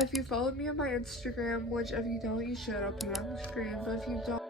If you followed me on my Instagram, which if you don't, you should. I'll put it on the screen. But if you don't,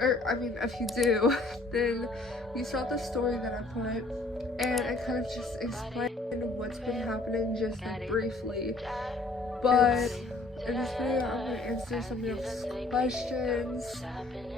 or I mean, if you do, then you saw the story that I put, and it kind of just explained what's been happening just like briefly. But in this video, I'm gonna answer some of y'all's questions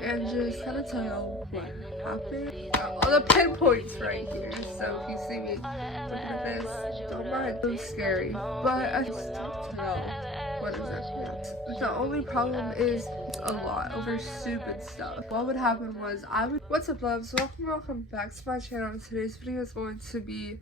and just kind of tell y'all what happened. All the pinpoints right here. So if you see me looking at this, don't mind. It was scary, but I just don't tell y'all what exactly happened. The only problem is a lot over stupid stuff. What would happen was What's up, loves? Welcome back to my channel. Today's video is going to be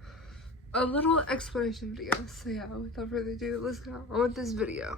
a little explanation video. So yeah, without further ado, let's get on with this video.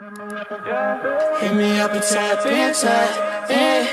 Hit me up and tap inside, yeah.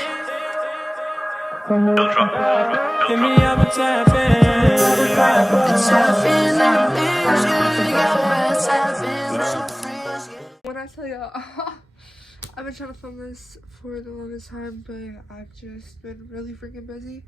Hit me up and tap When I tell y'all, I've been trying to film this for the longest time, but I've just been really freaking busy.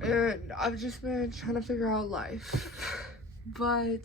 And I've just been trying to figure out life. But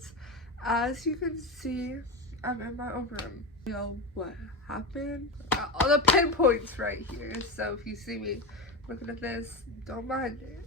as you can see, I'm in my own room. Yo, what happened? All the pinpoints right here. So if you see me looking at this, don't mind it.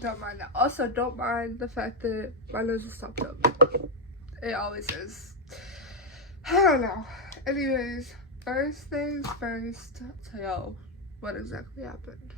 Don't mind that. Also, don't mind the fact that my nose is stopped up. It always is. I don't know. Anyways, first things first, tell y'all what exactly happened.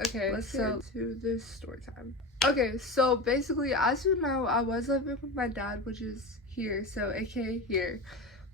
Okay, let's get to this story time. Okay, so basically, as you know, I was living with my dad, which is here, so aka here.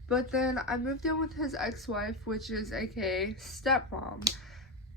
But then I moved in with his ex-wife, which is aka stepmom.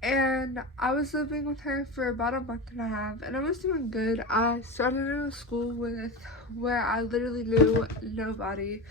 And I was living with her for about a month and a half, and I was doing good. I started in a school where I literally knew nobody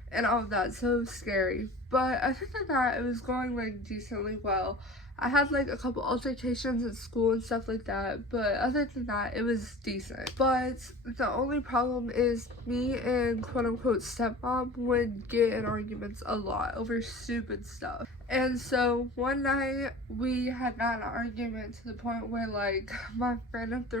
and all of that, so it was scary. But I think that it was going like decently well. I had like a couple altercations at school and stuff like that, but other than that, it was decent. But the only problem is me and quote-unquote stepmom would get in arguments a lot over stupid stuff. And so one night we had gotten an argument to the point where like my friend up the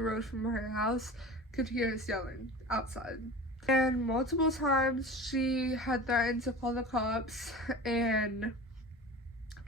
road from her house could hear us yelling outside. And multiple times she had threatened to call the cops and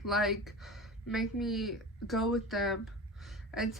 like make me go with them and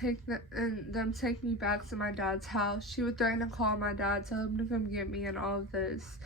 them take me back to my dad's house. She would threaten to call my dad, tell him to come get me and all of this.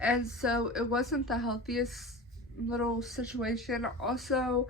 And so it wasn't the healthiest little situation. Also,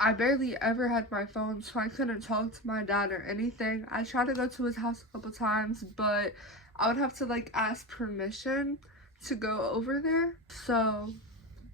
I barely ever had my phone, so I couldn't talk to my dad or anything. I tried to go to his house a couple times, but I would have to like ask permission to go over there. So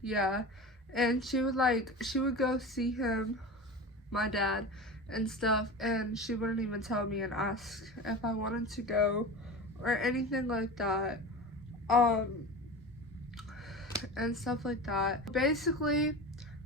yeah. And she would go see him, my dad, and stuff, and she wouldn't even tell me and ask if I wanted to go or anything like that, and stuff like that. Basically,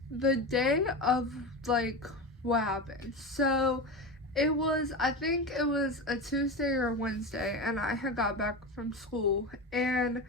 the day of like what happened, so I think it was a Tuesday or a Wednesday, and I had got back from school, and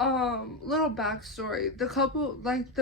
little backstory, the couple, like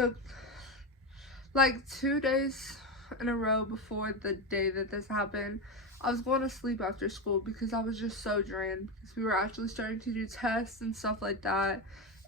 2 days in a row before the day that this happened, I was going to sleep after school because I was just so drained, because we were actually starting to do tests and stuff like that,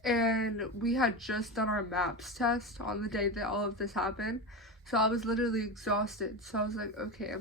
and we had just done our maps test on the day that all of this happened, so I was literally exhausted. So I was like, okay,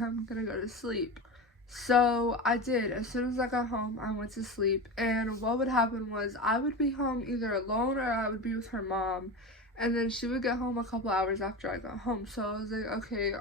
I'm gonna go to sleep. So I did. As soon as I got home, I went to sleep, and what would happen was I would be home either alone or I would be with her mom, and then she would get home a couple hours after I got home. So I was like, okay,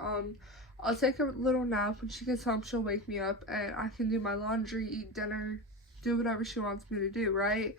I'll take a little nap. When she gets home, she'll wake me up and I can do my laundry, eat dinner, do whatever she wants me to do, right?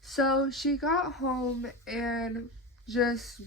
So she got home and just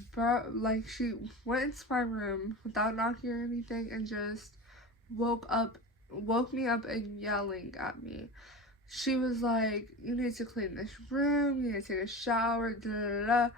she went into my room without knocking or anything and just woke me up and yelling at me. She was like, you need to clean this room, you need to take a shower, da da da.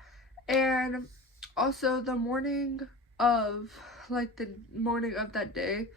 And also the morning of that day,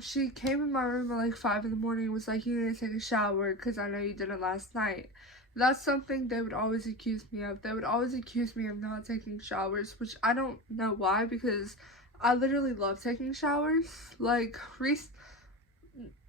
she came in my room at like 5 in the morning and was like, you need to take a shower because I know you did it last night. That's something they would always accuse me of. They would always accuse me of not taking showers, which I don't know why, because I literally love taking showers. Like,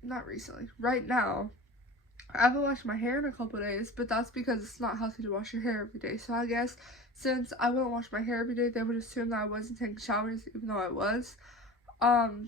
not recently, right now, I haven't washed my hair in a couple days, but that's because it's not healthy to wash your hair every day. So I guess since I wouldn't wash my hair every day, they would assume that I wasn't taking showers, even though I was.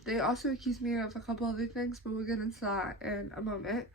They also accused me of a couple other things, but we'll get into that in a moment.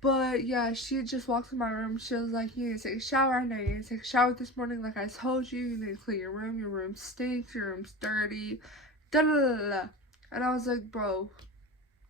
But yeah, she just walked in my room. She was like, "You need to take a shower. I know you need to take a shower this morning, like I told you. You need to clean your room. Your room stinks. Your room's dirty. Da da da da." And I was like, "Bro,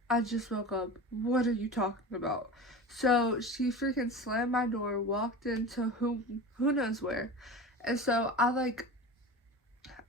I just woke up. What are you talking about?" So she freaking slammed my door, walked into who knows where. And so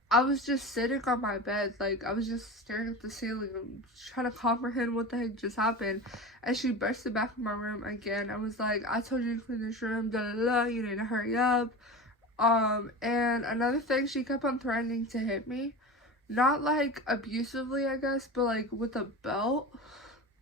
I was just sitting on my bed, like I was just staring at the ceiling and trying to comprehend what the heck just happened. And she bursted back in my room again. I was like, "I told you to clean this room, da da da, you need to hurry up." And another thing, she kept on threatening to hit me. Not like abusively, I guess, but like with a belt.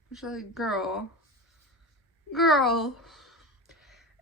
Which like, girl.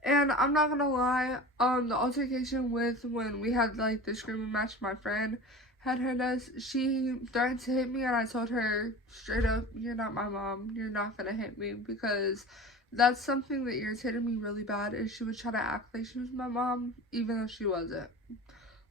And I'm not gonna lie, the altercation with when we had like the screaming match, my friend had hit us. She threatened to hit me, and I told her straight up, "You're not my mom. You're not gonna hit me," because that's something that irritated me really bad. Is she would try to act like she was my mom, even though she wasn't.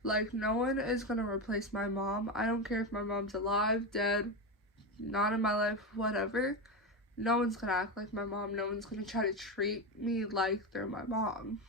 Like, no one is gonna replace my mom. I don't care if my mom's alive, dead, not in my life, whatever. No one's gonna act like my mom. No one's gonna try to treat me like they're my mom.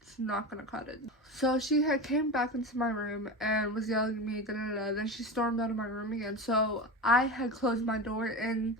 It's not gonna cut it. So she had came back into my room and was yelling at me, da da da. Then she stormed out of my room again. So I had closed my door, and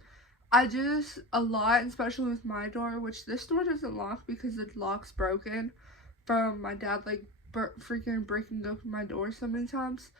I do this a lot, especially with my door, which this door doesn't lock because the lock's broken from my dad like freaking breaking open my door so many times.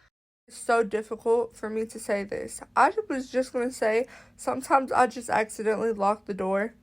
It's so difficult for me to say this. I was just gonna say sometimes I just accidentally lock the door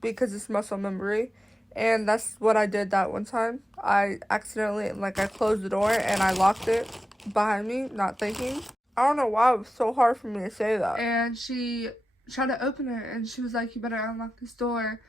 because it's muscle memory, and that's what I did that one time. I accidentally, like, I closed the door and I locked it behind me, not thinking. I don't know why it was so hard for me to say that. And she tried to open it, and she was like, "You better unlock this door."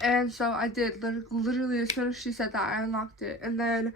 And so I did. Literally as soon as she said that, I unlocked it. And then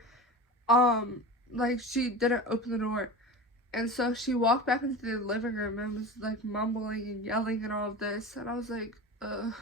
like, she didn't open the door. And so she walked back into the living room and was like mumbling and yelling and all of this. And I was like, ugh.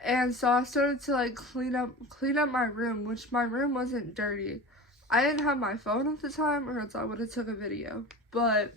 And so I started to like clean up my room, which my room wasn't dirty. I didn't have my phone at the time, or else I would have took a video. But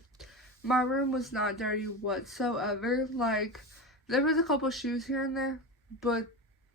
my room was not dirty whatsoever. Like, there was a couple shoes here and there, but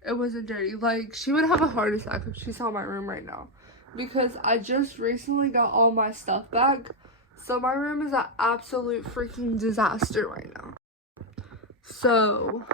it wasn't dirty. Like, she would have a heart attack if she saw my room right now, because I just recently got all my stuff back. So my room is an absolute freaking disaster right now. So,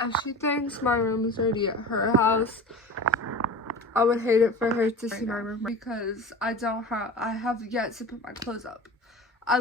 if she thinks my room is dirty at her house, I would hate it for her to see my room, because I have yet to put my clothes up. I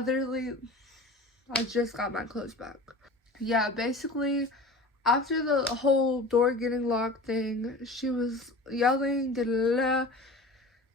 just got my clothes back. Yeah, basically, after the whole door getting locked thing, she was yelling, da da da.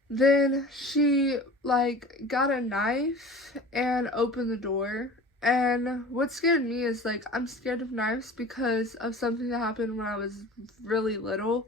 Then she like got a knife and opened the door. And what scared me is, like, I'm scared of knives because of something that happened when I was really little,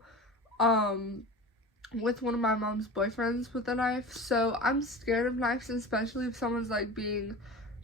with one of my mom's boyfriends with a knife. So I'm scared of knives, especially if someone's like being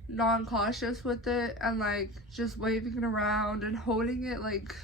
non-cautious with it and like just waving it around and holding it like,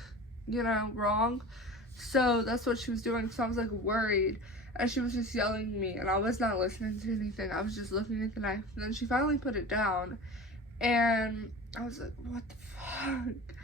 you know, wrong. So that's what she was doing. So I was like worried. And she was just yelling at me, and I was not listening to anything. I was just looking at the knife. And then she finally put it down, and I was like, what the fuck?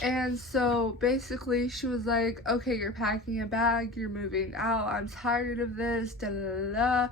And so basically she was like, "Okay, you're packing a bag, you're moving out, I'm tired of this, da da da da.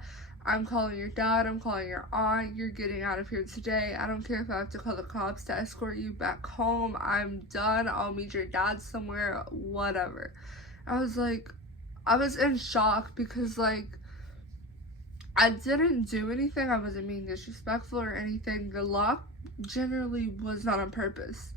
I'm calling your dad, I'm calling your aunt, you're getting out of here today. I don't care if I have to call the cops to escort you back home. I'm done. I'll meet your dad somewhere, whatever." I was like, I was in shock because, like, I didn't do anything. I wasn't being disrespectful or anything. The lock generally was not on purpose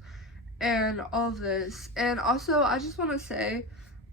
and all of this. And also, I just want to say,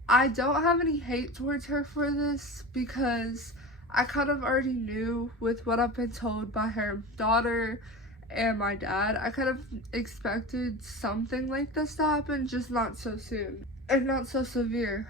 I don't have any hate towards her for this, because I kind of already knew with what I've been told by her daughter and my dad. I kind of expected something like this to happen, just not so soon and not so severe.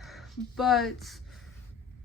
But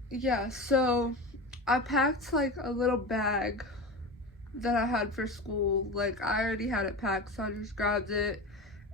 yeah, so I packed like a little bag that I had for school. Like, I already had it packed, so I just grabbed it,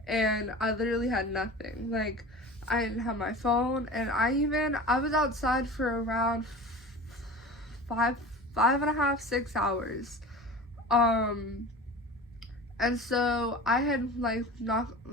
and I literally had nothing. Like, I didn't have my phone, and I was outside for around 5.5, 6 hours. And so I had like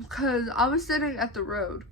cause I was sitting at the road,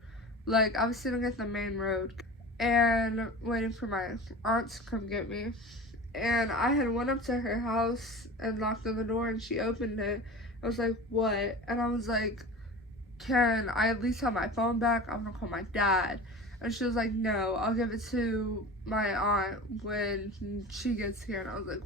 like I was sitting at the main road and waiting for my aunt to come get me. And I had went up to her house and knocked on the door, and she opened it. I was like, what? And I was like, can I at least have my phone back? I'm gonna call my dad. And she was like, no, I'll give it to my aunt when she gets here. And I was like,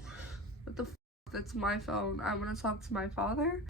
what the f***? That's my phone. I want to talk to my father.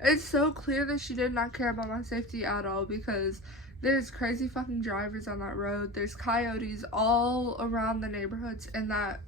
It's so clear that she did not care about my safety at all, because there's crazy fucking drivers on that road. There's coyotes all around the neighborhoods in that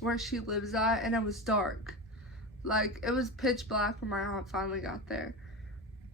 where she lives at, and it was dark. Like, it was pitch black when my aunt finally got there.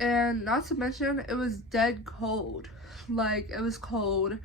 And not to mention, it was dead cold. Like, it was cold,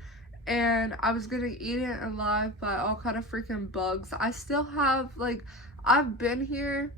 and I was getting eaten alive by all kind of freaking bugs. I still have, like, I've been here,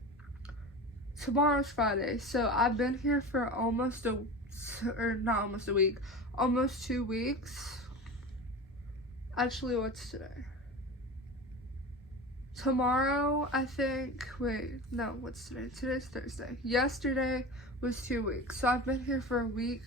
tomorrow's Friday, so I've been here for almost 2 weeks. Actually, what's today? Tomorrow, I think, wait, no, what's today? Today's Thursday. Yesterday was 2 weeks, so I've been here for a week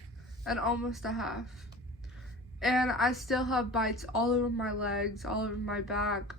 and almost a half. And I still have bites all over my legs, all over my back,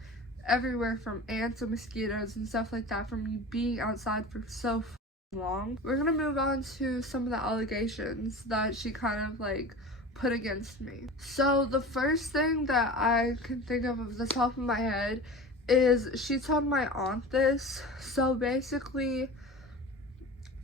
everywhere, from ants and mosquitoes and stuff like that, from being outside for so long. We're gonna move on to some of the allegations that she kind of like put against me. So the first thing that I can think of the top of my head is she told my aunt this. So basically,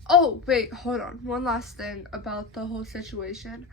oh wait, hold on, one last thing about the whole situation.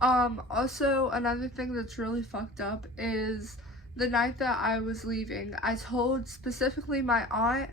Also, another thing that's really fucked up is the night that I was leaving, I told specifically my aunt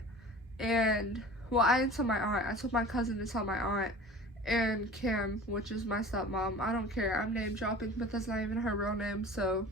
and, well, I didn't tell my aunt, I told my cousin to tell my aunt and Kim, which is my stepmom. I don't care, I'm name dropping, but that's not even her real name, so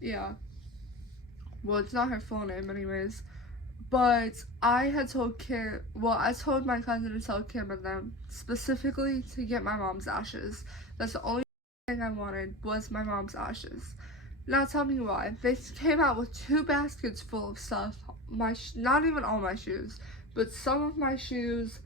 yeah. Well, it's not her full name anyways. But I had told Kim, well, I told my cousin to tell Kim and them specifically to get my mom's ashes. That's the only thing I wanted, was my mom's ashes. Now tell me why. They came out with 2 baskets full of stuff. Not even all my shoes, but some of my shoes,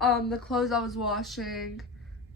the clothes I was washing,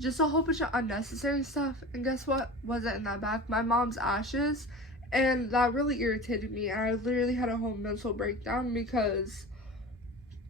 just a whole bunch of unnecessary stuff. And guess what wasn't in that bag? My mom's ashes. And that really irritated me. I literally had a whole mental breakdown, because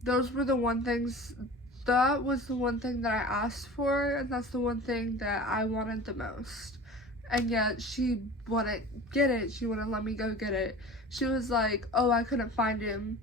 those were the one things, that was the one thing that I asked for, and that's the one thing that I wanted the most. And yet she wouldn't get it. She wouldn't let me go get it. She was like, oh, I couldn't find it.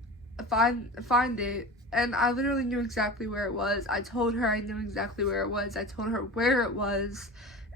And I literally knew exactly where it was. I told her I knew exactly where it was. I told her where it was.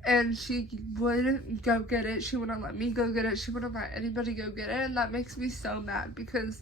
And she wouldn't go get it. She wouldn't let me go get it. She wouldn't let anybody go get it. And that makes me so mad, because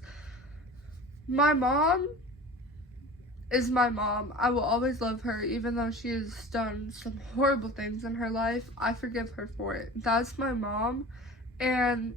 my mom is my mom. I will always love her, even though she has done some horrible things in her life. I forgive her for it. That's my mom. And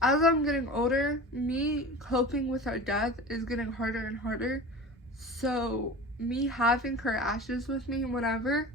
as I'm getting older, me coping with her death is getting harder and harder. So me having her ashes with me whenever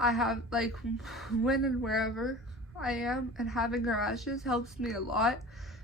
I have, like, when and wherever I am, and having her ashes helps me a lot.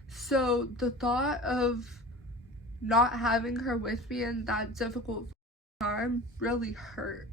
So the thought of not having her with me in that difficult time really hurt,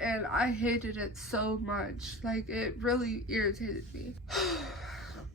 and I hated it so much. Like, it really irritated me.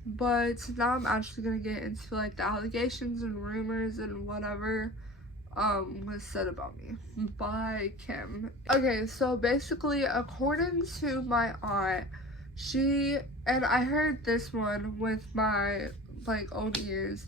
But now I'm actually gonna get into like the allegations and rumors and whatever was said about me by Kim. Okay, so basically, according to my aunt, and I heard this one with my like own ears.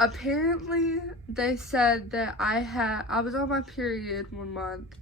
Apparently, they said that I was on my period one month,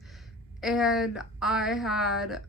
and I had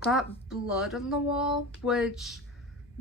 got blood on the wall, which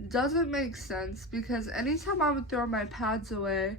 doesn't make sense, because anytime I would throw my pads away,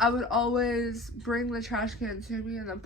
I would always bring the trash can to me and then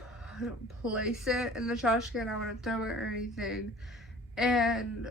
place it in the trash can. I wouldn't throw it or anything. And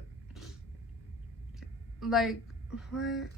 like, what?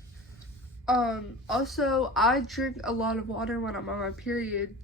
Also, I drink a lot of water when I'm on my period,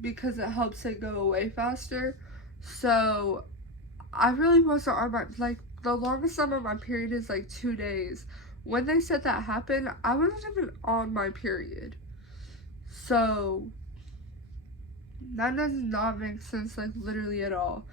because it helps it go away faster. So I really wasn't on my, like, the longest time on my period is like 2 days. When they said that happened, I wasn't even on my period. So that does not make sense, like, literally at all.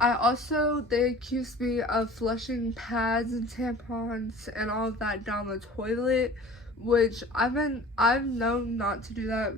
They accused me of flushing pads and tampons and all of that down the toilet, which I've known not to do that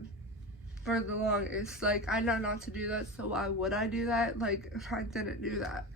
for the longest. Like, I know not to do that, so why would I do that? Like, I didn't do that.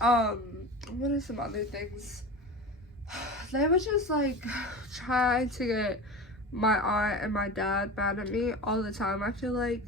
What are some other things? They would just, like, try to get my aunt and my dad mad at me all the time, I feel like.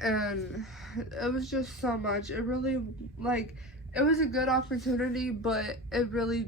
And it was just so much. It really, like, it was a good opportunity, but it really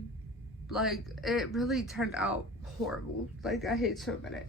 turned out horrible. Like, I hate to admit it.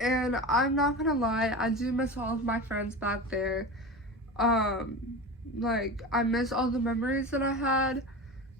And I'm not gonna lie, I do miss all of my friends back there. Like, I miss all the memories that I had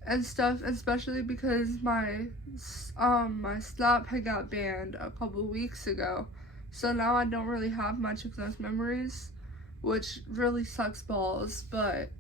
and stuff, especially because my Snap had got banned a couple weeks ago. So now I don't really have much of those memories, which really sucks balls, but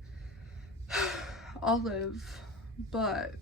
I'll live. But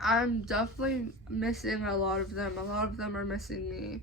I'm definitely missing a lot of them. A lot of them are missing me.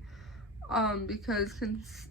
Because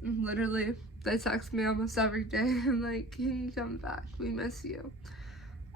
literally they text me almost every day and like, can you come back? We miss you.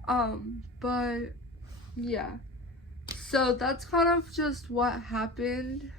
But yeah. So that's kind of just what happened.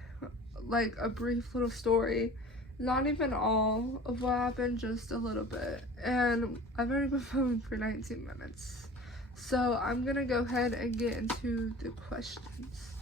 Like a brief little story. Not even all of what happened, just a little bit. And I've already been filming for 19 minutes. So I'm gonna go ahead and get into the questions.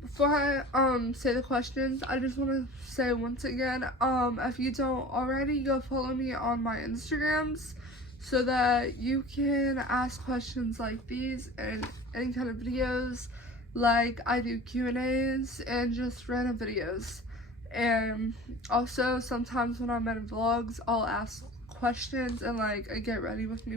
Before I say the questions, I just want to say once again, if you don't already, go follow me on my Instagrams so that you can ask questions like these and any kind of videos. Like, I do Q&As and just random videos. And also sometimes when I'm in vlogs, I'll ask questions and like a get ready with me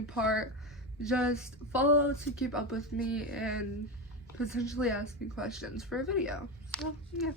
part. Just follow to keep up with me and potentially ask me questions for a video. So yeah.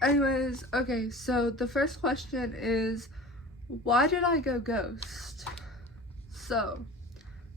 Anyways, okay, so the first question is, why did I go ghost? So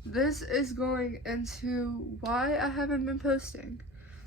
this is going into why I haven't been posting.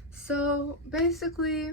So basically,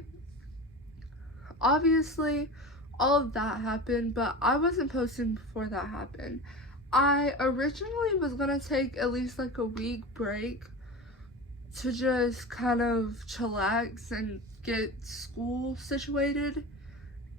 obviously all of that happened, but I wasn't posting before that happened. I originally was gonna take at least like a week break to just kind of chillax and get school situated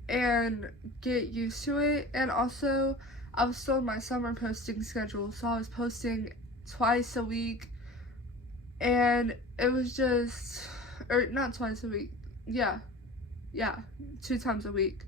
and get used to it. And also I was still in my summer posting schedule, so I was posting twice a week, and it was just, or not twice a week, yeah, 2 times a week.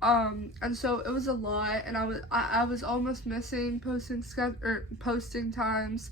And so it was a lot, and I was almost missing posting times,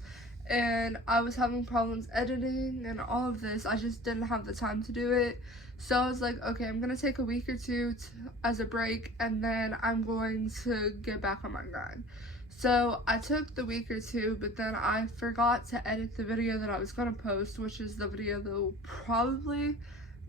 and I was having problems editing and all of this. I just didn't have the time to do it. So I was like, okay, I'm gonna take a week or two as a break, and then I'm going to get back on my grind. So I took the week or two, but then I forgot to edit the video that I was gonna post, which is the video that will probably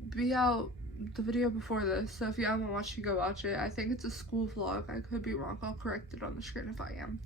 be out the video before this. So if you haven't watched it, go watch it. I think it's a school vlog. I could be wrong. I'll correct it on the screen if I am.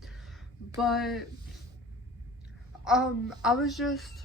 But I was just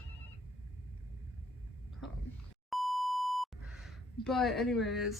but anyways,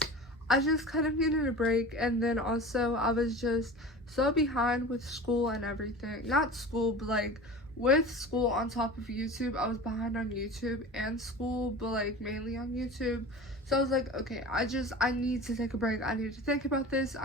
I just kind of needed a break, and then also I was just so behind with school and everything. Not school, but like with school on top of YouTube. I was behind on YouTube and school, but like mainly on YouTube. So I was like, okay, I need to take a break. I need to think about this.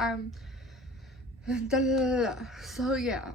So yeah.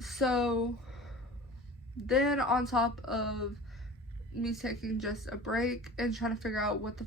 So then on top of me taking just a break and trying to figure out what the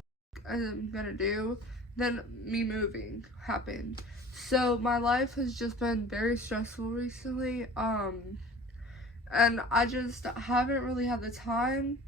I'm gonna do, then me moving happened. So my life has just been very stressful recently, and I just haven't really had the time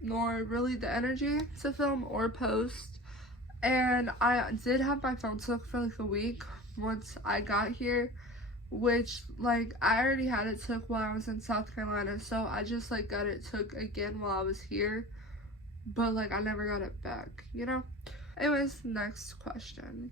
nor really the energy to film or post. And I did have my phone took for like a week once I got here, which like I already had it took while I was in South Carolina, so I just like got it took again while I was here, but like I never got it back, you know. Anyways, next question,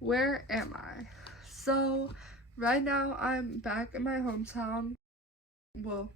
where am I? So Right now, I'm back in my hometown. Well,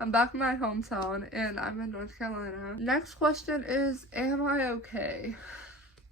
I'm back in my hometown and I'm in North Carolina. Next question is, am I okay?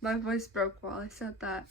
My voice broke while I said that.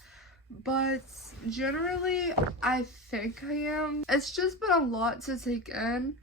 But generally, I think I am. It's just been a lot to take in.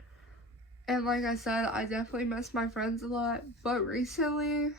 And like I said, I definitely miss my friends a lot. But recently,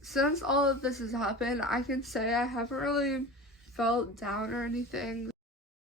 since all of this has happened, I can say I haven't really felt down or anything.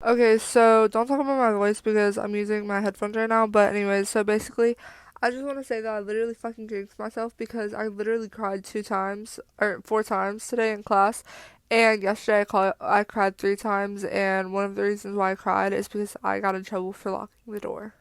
Okay, so don't talk about my voice because I'm using my headphones right now. But anyways, so basically, I just want to say that I literally fucking jinxed myself because I literally cried 2 times or 4 times today in class. And yesterday I cried 3 times, and one of the reasons why I cried is because I got in trouble for locking the door.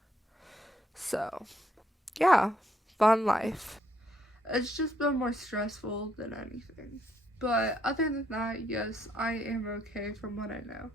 So, yeah, fun life. It's just been more stressful than anything. But other than that, yes, I am okay from what I know.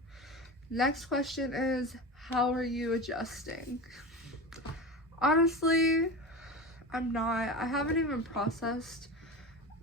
Next question is, how are you adjusting? Honestly, I'm not. I haven't even processed.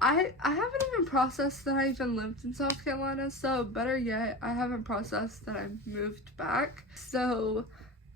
I haven't even processed that I even lived in South Carolina, so better yet, I haven't processed that I moved back. So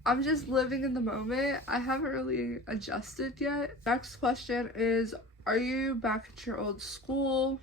I'm just living in the moment. I haven't really adjusted yet. Next question is, are you back at your old school?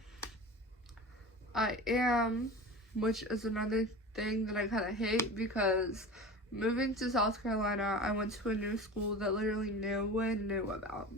I am, which is another thing that I kind of hate because moving to South Carolina, I went to a new school that literally no one knew about.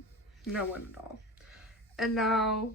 No one at all. And now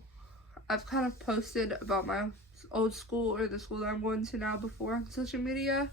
I've kind of posted about my old school or the school that I'm going to now before on social media.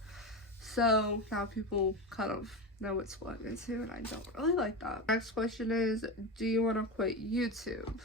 So now people kind of know what school I'm into, and I don't really like that. Next question is, do you want to quit YouTube?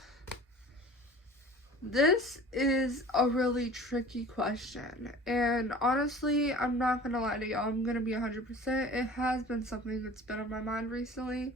This is a really tricky question, and honestly, I'm not gonna lie to y'all, I'm gonna be 100%. It has been something that's been on my mind recently,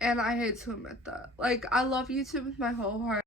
and I hate to admit that. Like, I love YouTube with my whole heart.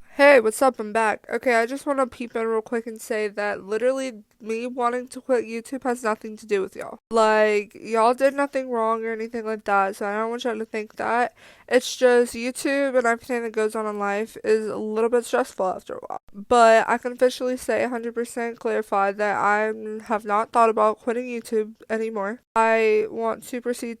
Hey, what's up? I'm back. Okay, I just want to peep in real quick and say that literally me wanting to quit YouTube has nothing to do with y'all. Like, y'all did nothing wrong or anything like that, so I don't want y'all to think that. It's just YouTube and everything that goes on in life is a little bit stressful after a while. But I can officially say 100% clarify that I have not thought about quitting YouTube anymore. I want to proceed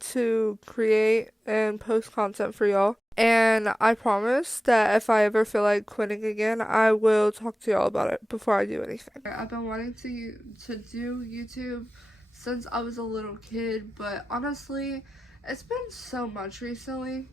to create and post content for y'all. And I promise that if I ever feel like quitting again, I will talk to y'all about it before I do anything. I've been wanting to do YouTube since I was a little kid, but honestly, it's been so much recently.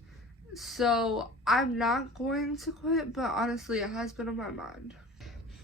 So I'm not going to quit, but honestly, it has been on my mind.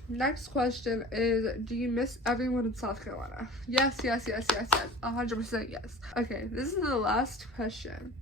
Next question is, do you miss everyone in South Carolina? Yes, 100% yes. Okay, this is the last question.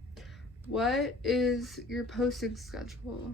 What is your posting schedule?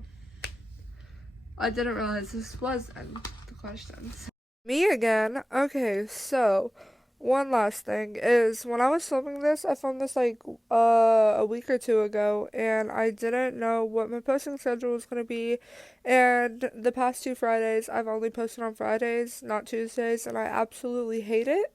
I didn't realize this was in the questions. Me again. Okay, so one last thing is when I was filming this, I filmed this like a week or two ago, and I didn't know what my posting schedule was gonna be. And the past 2 Fridays, I've only posted on Fridays, not Tuesdays, and I absolutely hate it.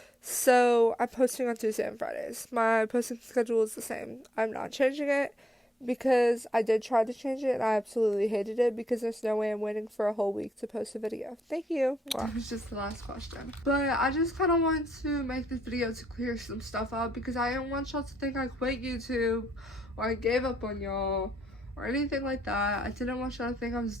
So I'm posting on Tuesday and Fridays. My posting schedule is the same. I'm not changing it because I did try to change it and I absolutely hated it because there's no way I'm waiting for a whole week to post a video. Thank you. That was just the last question. But I just kind of want to make this video to clear some stuff out because I didn't want y'all to think I quit YouTube or I gave up on y'all or anything like that. I didn't want y'all to think I was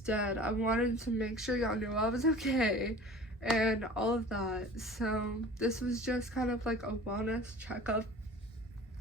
dead. I wanted to make sure y'all knew I was okay and all of that. So this was just kind of like a wellness checkup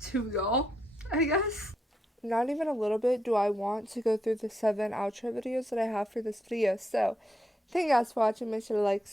to y'all, I guess. Not even a little bit do I want to go through the 7 outro videos that I have for this video. So thank you guys for watching. Make sure to like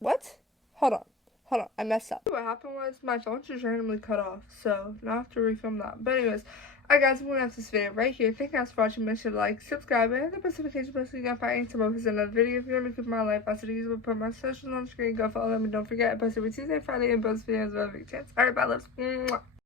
what? Hold on, I messed up. What happened was my phone just randomly cut off, so now I have to refilm that. But anyways, alright guys, I'm gonna have this video right here. Thank you guys for watching. Make sure to like, subscribe, and hit the notification bell so you can find any time I post another video. If you want to keep my life, I said use put my socials on the screen. Go follow them, and don't forget I post every Tuesday, Friday, and post videos with every chance. Alright, bye, loves. Mwah.